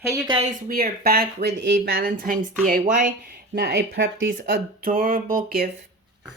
Hey you guys, we are back with a Valentine's DIY. Now I prepped these adorable gift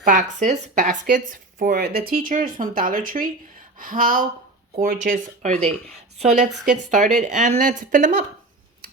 baskets for the teachers from Dollar Tree. How gorgeous are they? So let's get started and let's fill them up.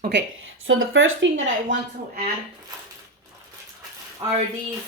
Okay, so the first thing that I want to add are these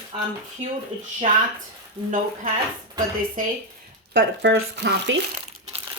cute jot notepads, but they say, but first coffee.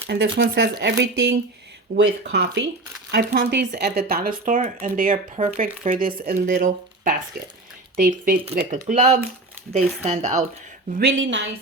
And this one says everything with coffee. I found these at the dollar store and they are perfect for this little basket. They fit like a glove. They stand out really nice.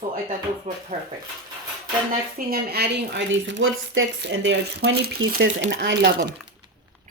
So I thought those were perfect. The next thing I'm adding are these wood sticks, and they are 20 pieces and I love them.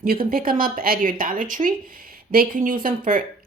You can pick them up at your Dollar Tree. They can use them for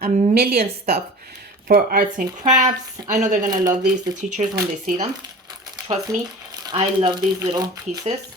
a million stuff, for arts and crafts. I know they're gonna love these, the teachers, when they see them. Trust me, I love these little pieces.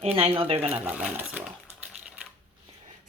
And I know they're gonna love them as well.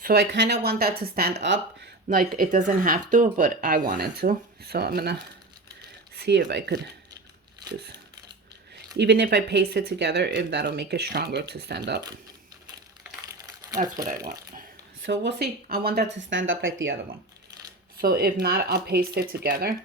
So I kind of want that to stand up. Like, it doesn't have to, but I want it to. So I'm gonna see if I could just, even if I paste it together, if that'll make it stronger to stand up. That's what I want. So we'll see. I want that to stand up like the other one. So if not, I'll paste it together.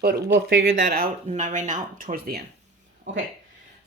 But we'll figure that out, not right now, towards the end. Okay,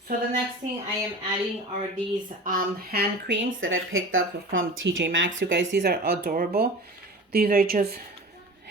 so the next thing I am adding are these hand creams that I picked up from TJ Maxx. You guys, these are adorable. These are just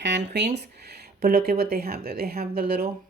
hand creams. But look at what they have there. They have the little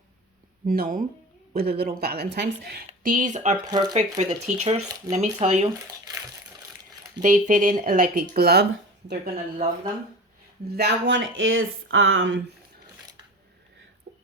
gnome with the little Valentines. These are perfect for the teachers. Let me tell you, they fit in like a glove. They're gonna love them. That one is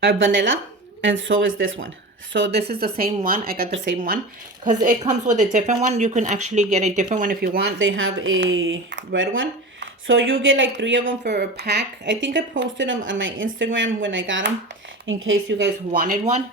a vanilla, and so is this one. So this is the same one. I got the same one because it comes with a different one. You can actually get a different one if you want. They have a red one, so you get like 3 of them for a pack. I think I posted them on my Instagram when I got them, in case you guys wanted one.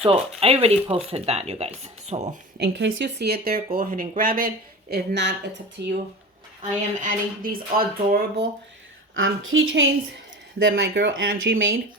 So I already posted that, you guys. So in case you see it there, go ahead and grab it. If not, it's up to you. I am adding these adorable keychains that my girl Angie made.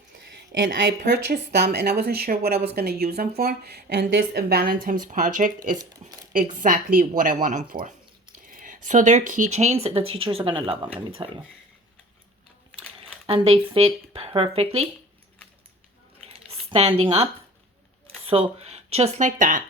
And I purchased them and I wasn't sure what I was going to use them for. And this Valentine's project is exactly what I want them for. So they're keychains. The teachers are going to love them, let me tell you. And they fit perfectly, standing up. So just like that,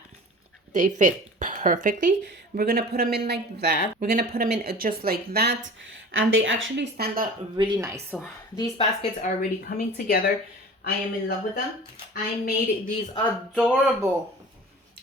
they fit perfectly. We're going to put them in like that. We're going to put them in just like that. And they actually stand out really nice. So these baskets are already coming together. I am in love with them. I made these adorable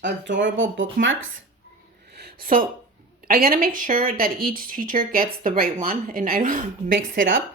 bookmarks. So I gotta make sure that each teacher gets the right one and I don't mix it up,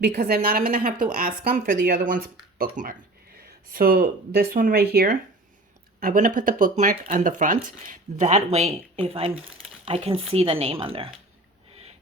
because if not, I'm gonna have to ask them for the other one's bookmark. So this one right here, I'm gonna put the bookmark on the front. That way, if I can see the name on there.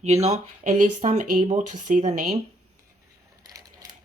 You know, at least I'm able to see the name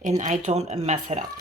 and I don't mess it up.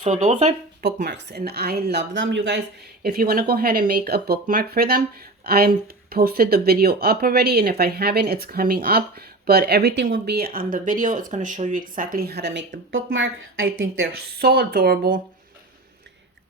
So those are bookmarks and I love them, you guys. If you want to go ahead and make a bookmark for them, I posted the video up already, and if I haven't, it's coming up. But everything will be on the video. It's going to show you exactly how to make the bookmark. I think they're so adorable.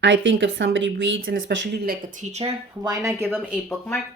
I think if somebody reads, and especially like a teacher, why not give them a bookmark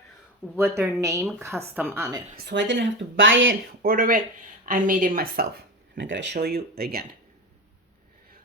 with their name custom on it? So I didn't have to buy it, order it. I made it myself. And I got to show you again.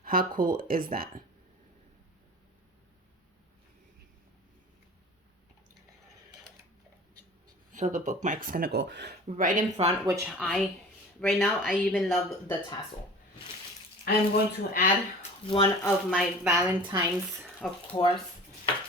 How cool is that? So the bookmark's gonna go right in front, which right now, I even love the tassel. I'm going to add one of my Valentine's, of course,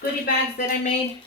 goodie bags that I made.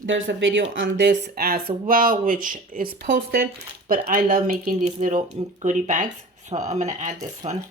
There's a video on this as well, which is posted, but I love making these little goodie bags. So I'm gonna add this one.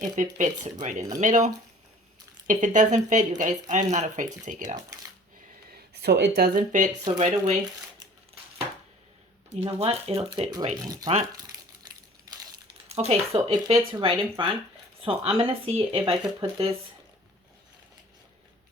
If it fits right in the middle. If it doesn't fit, you guys, I'm not afraid to take it out. So it doesn't fit, so right away, you know what? It'll fit right in front. Okay, so it fits right in front. So I'm gonna see if I could put this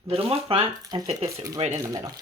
a little more front and fit this right in the middle.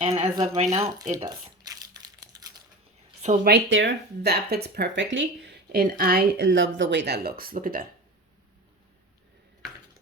And as of right now, it does. So right there, that fits perfectly. And I love the way that looks. Look at that.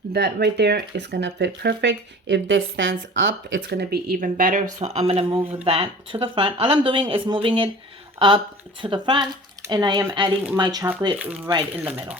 That right there is gonna fit perfect. If this stands up, it's gonna be even better. So I'm gonna move that to the front. All I'm doing is moving it up to the front, and I am adding my chocolate right in the middle.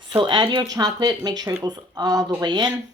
So add your chocolate, make sure it goes all the way in.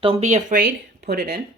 Don't be afraid, put it in.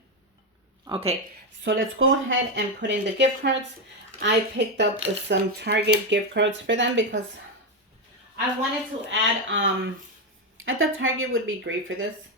Okay, so let's go ahead and put in the gift cards. I picked up some Target gift cards for them because I wanted to add, I thought Target would be great for this.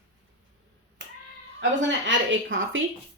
I was gonna add a coffee,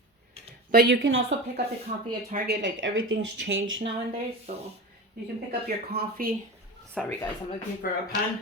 but you can also pick up a coffee at Target. Like, everything's changed nowadays, so you can pick up your coffee. Sorry guys, I'm looking for a pen.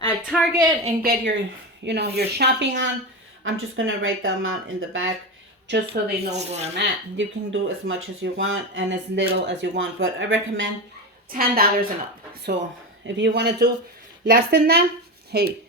At Target and get your, your shopping on. I'm just gonna write the amount in the back just so they know where I'm at. You can do as much as you want and as little as you want, but I recommend $10 and up. So if you want to do less than that, hey,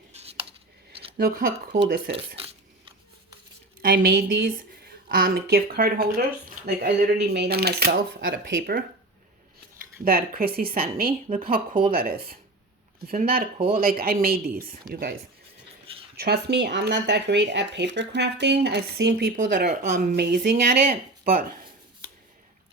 look how cool this is. I made these gift card holders. Like, I literally made them myself out of paper that Chrissy sent me. Look how cool that is. Isn't that cool? Like, I made these, you guys. Trust me, I'm not that great at paper crafting. I've seen people that are amazing at it, but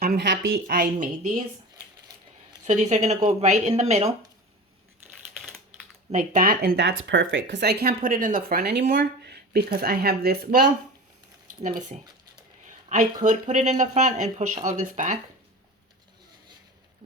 I'm happy I made these. So these are going to go right in the middle. Like that, and that's perfect. Because I can't put it in the front anymore because I have this. Well, let me see. I could put it in the front and push all this back.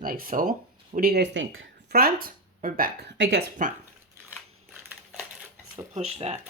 Like so. What do you guys think? Front or back? I guess front. So push that.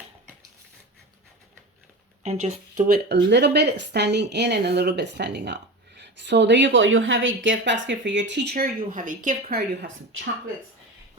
And just do it a little bit standing in and a little bit standing out. So there you go. You have a gift basket for your teacher. You have a gift card. You have some chocolates.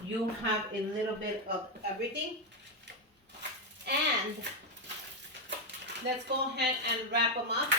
You have a little bit of everything. And let's go ahead and wrap them up.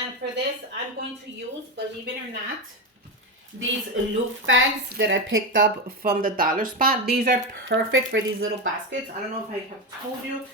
And for this, I'm going to use, believe it or not, these loop bags that I picked up from the dollar spot. These are perfect for these little baskets. I don't know if I have told you,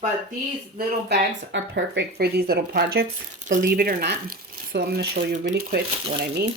but these little bags are perfect for these little projects, believe it or not. So I'm going to show you really quick what I mean.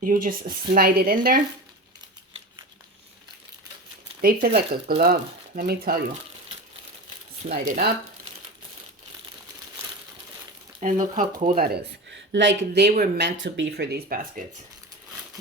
You just slide it in there. They feel like a glove, let me tell you. Slide it up. And look how cool that is. Like, they were meant to be for these baskets.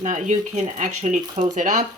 Now you can actually close it up.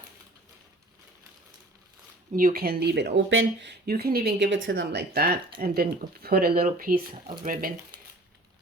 You can leave it open. You can even give it to them like that and then put a little piece of ribbon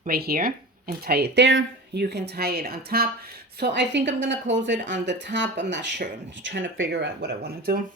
right here and tie it there. You can tie it on top. So I think I'm going to close it on the top. I'm not sure. I'm just trying to figure out what I want to do.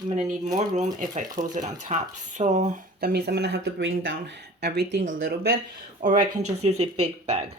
I'm going to need more room if I close it on top. So that means I'm going to have to bring down everything a little bit, or I can just use a big bag.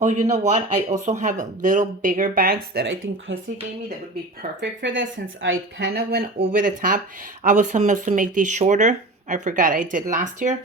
Oh, you know what? I also have little bigger bags that I think Chrissy gave me that would be perfect for this, since I kind of went over the top. I was supposed to make these shorter. I forgot I did last year.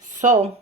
So,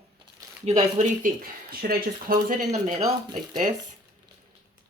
you guys, what do you think? Should I just close it in the middle like this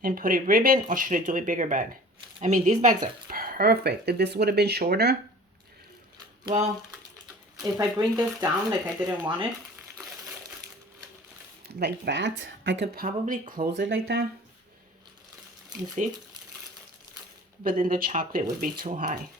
and put a ribbon, or should I do a bigger bag? I mean, these bags are perfect. If this would have been shorter, well, if I bring this down like I didn't want it, like that, I could probably close it like that. You see? But then the chocolate would be too high.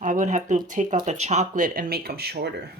I would have to take out the chocolate and make them shorter,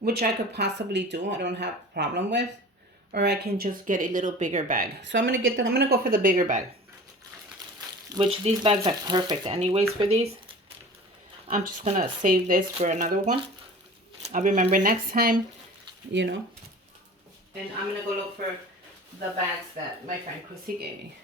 which I could possibly do. I don't have a problem with. Or I can just get a little bigger bag. So I'm gonna go for the bigger bag, which these bags are perfect anyways for these. I'm just gonna save this for another one. I'll remember next time, you know. And I'm gonna go look for the bags that my friend Chrissy gave me.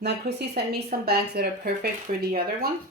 Now Chrissy sent me some bags that are perfect for the other one,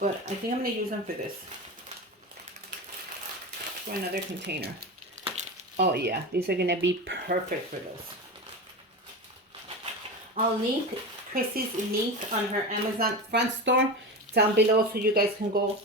but I think I'm gonna use them for this. For another container. Oh yeah, these are gonna be perfect for this. I'll link Chrissy's link on her Amazon front store down below so you guys can go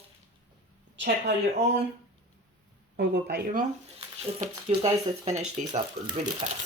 check out your own or go buy your own. It's up to you guys. Let's finish these up really fast.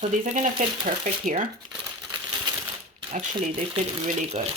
So these are going to fit perfect here. Actually, they fit really good.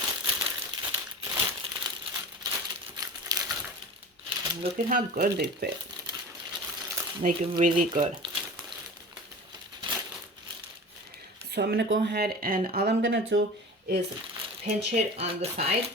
Look at how good they fit. like really good. So I'm gonna go ahead and all I'm gonna do is pinch it on the side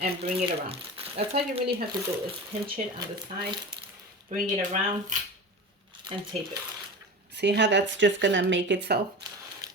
and bring it around. That's all you really have to do is pinch it on the side, bring it around, and tape it. See how that's just gonna make itself?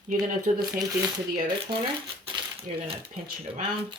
You're gonna do the same thing to the other corner. You're gonna pinch it around,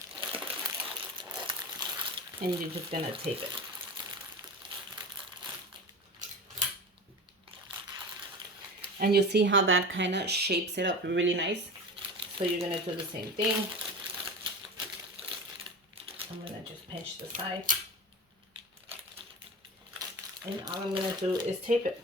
and you're just gonna tape it. And you see how that kind of shapes it up really nice. So you're gonna do the same thing. I'm gonna just pinch the side. And all I'm gonna do is tape it.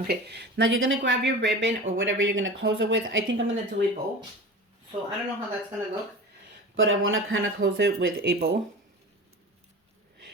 Okay, now you're gonna grab your ribbon or whatever you're gonna close it with. I think I'm gonna do a bow. So I don't know how that's gonna look, but I wanna kind of close it with a bow.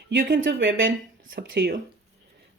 You can do ribbon, it's up to you.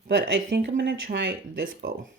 But I think I'm gonna try this bow.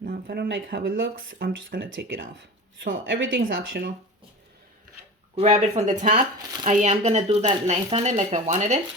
Now, if I don't like how it looks, I'm just gonna take it off. So everything's optional. Grab it from the top. I am gonna do that length on it like I wanted it.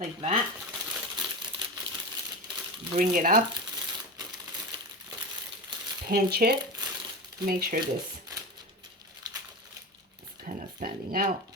Like that. Bring it up. Pinch it. Make sure this is kind of standing out.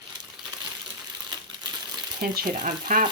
Pinch it on top.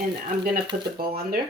And I'm gonna put the bow under.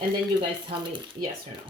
And then you guys tell me yes or no.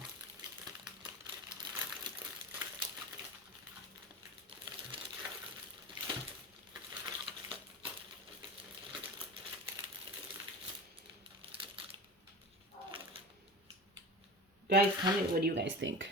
Guys, tell me what do you guys think.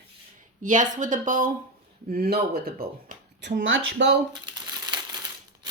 Yes with the bow, no with the bow. Too much bow,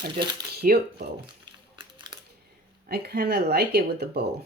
or just cute bow. I kind of like it with the bow.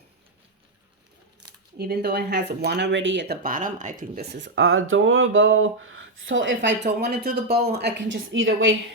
Even though it has one already at the bottom, I think this is adorable. So if I don't want to do the bow, I can just either way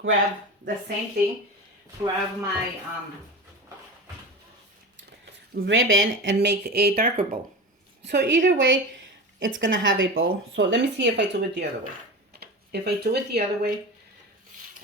grab the same thing. Grab my ribbon and make a darker bow. So either way, it's going to have a bow. So let me see if I do it the other way. If I do it the other way,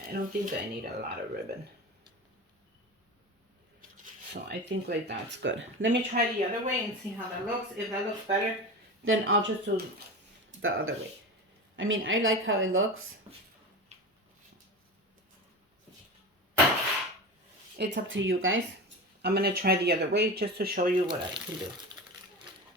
I don't think I need a lot of ribbon. So I think like that's good. Let me try the other way and see how that looks. If that looks better, then I'll just do the other way. I mean, I like how it looks. It's up to you guys. I'm going to try the other way just to show you what I can do.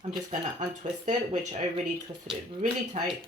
I'm just going to untwist it, which I already twisted it really tight.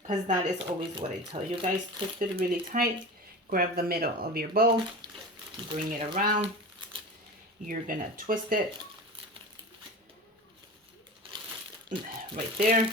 Because that is always what I tell you guys. Twist it really tight. Grab the middle of your bow. Bring it around. You're going to twist it. Right there.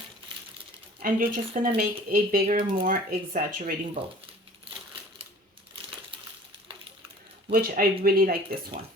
And you're just going to make a bigger, more exaggerating bow. Which I really like this one.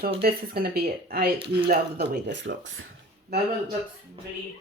So this is going to be it. I love the way this looks. That looks really,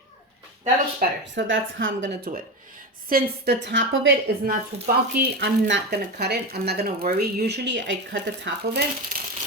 that looks better. So that's how I'm going to do it. Since the top of it is not too bulky, I'm not going to cut it. I'm not going to worry. Usually I cut the top of it.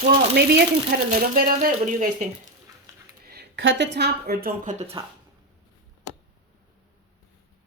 Well, maybe I can cut a little bit of it. What do you guys think? Cut the top or don't cut the top?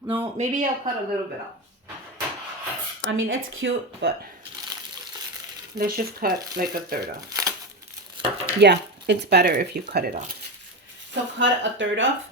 No, maybe I'll cut a little bit off. I mean, it's cute, but let's just cut like a third off. Yeah, it's better if you cut it off. So cut a third off.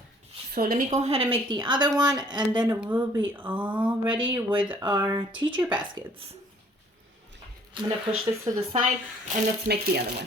So let me go ahead and make the other one, and then we'll be all ready with our teacher baskets. I'm going to push this to the side, and let's make the other one.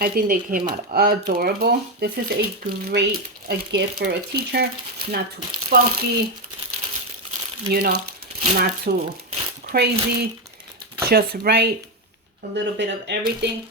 I think they came out adorable. This is a great gift for a teacher. Not too bulky, you know, not too crazy, just right. A little bit of everything.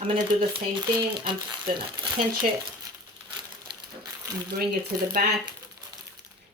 I'm going to do the same thing. I'm just going to pinch it and bring it to the back.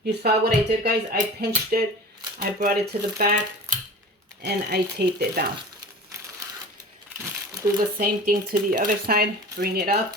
You saw what I did, guys. I pinched it. I brought it to the back and I taped it down. Do the same thing to the other side. Bring it up,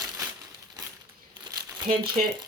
pinch it,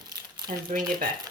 and bring it back.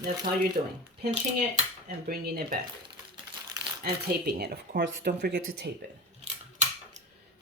That's all you're doing. Pinching it and bringing it back. And taping it, of course. Don't forget to tape it.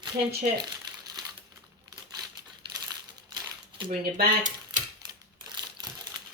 Pinch it. Bring it back.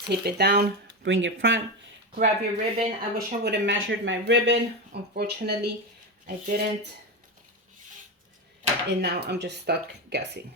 Tape it down. Bring it front. Grab your ribbon. I wish I would have measured my ribbon. Unfortunately, I didn't. And now I'm just stuck guessing.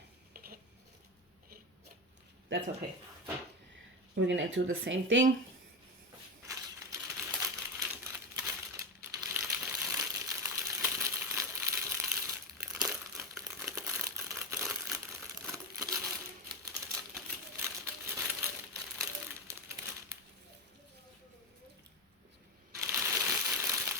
That's okay. We're gonna do the same thing.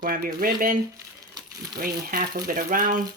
Grab your ribbon, bring half of it around.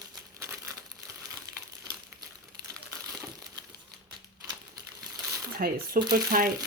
Tie it super tight.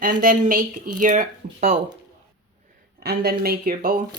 And then make your bow. And then make your bow.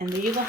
And there you go.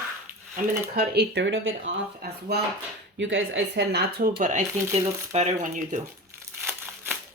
I'm going to cut 1/3 of it off as well. You guys, I said not to, but I think it looks better when you do.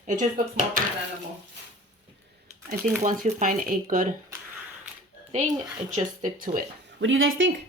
It just looks more presentable. I think once you find a good thing, just stick to it. What do you guys think?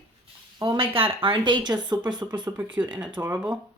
Oh my God, aren't they just super, super, super cute and adorable?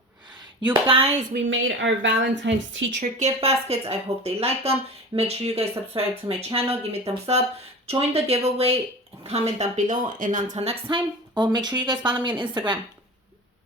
You guys, we made our Valentine's teacher gift baskets. I hope they like them. Make sure you guys subscribe to my channel. Give me a thumbs up. Join the giveaway. Comment down below. And until next time, make sure you guys follow me on Instagram.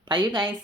Bye, you guys.